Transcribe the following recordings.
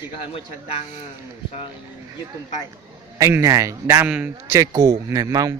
chỉ có hai mươi chân đang sao như tung bay. Anh này đang chơi cù người Mông.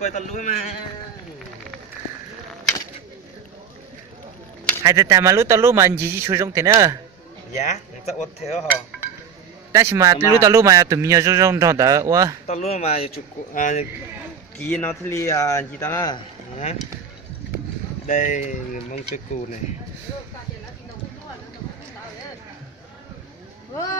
Coi tao lúa mà. Hai ta mà lúc mà chỉ chui trong thế nữa. Dạ, tao ốt theo hả? Ta chỉ mà lúc mà tụi mình nhớ trong trong đó quá. Tao lúa mà chụp kỹ nó thì gì ta? Đây người Mông chơi cù này.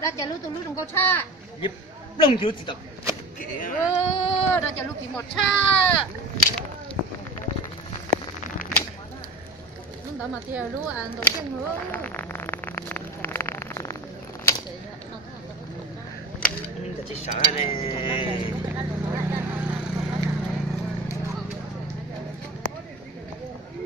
Đã trả lúc tôi lúc trong câu cha. Giúp lông chú tập. Đã trả lúc chỉ một cha. Lúc đó mà tiêu lúc ăn đồ chân nữa. Chỉ sợ này.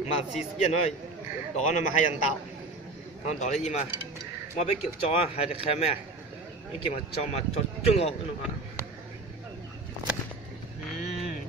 Mà xí xí ơi, đó nó mà hay ăn tạo. Nó đó là gì mà biết kiểu cho hay được khai mẹ. Cái kiểu mà cho chung ngọt nữa mà.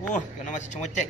Ô, cái nó mà chỉ trong cái chạy.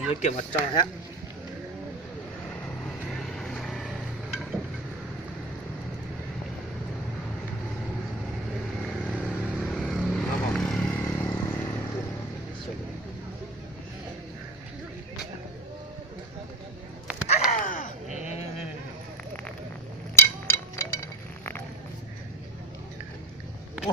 Mới kiểu mà cho hết.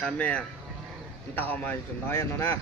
Cha mẹ tao mà chúng nói nó nè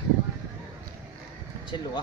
chết lúa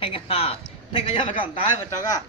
thanh à mà còn tái vào trong à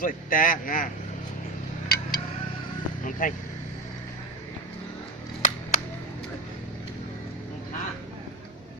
rồi tạng à thanh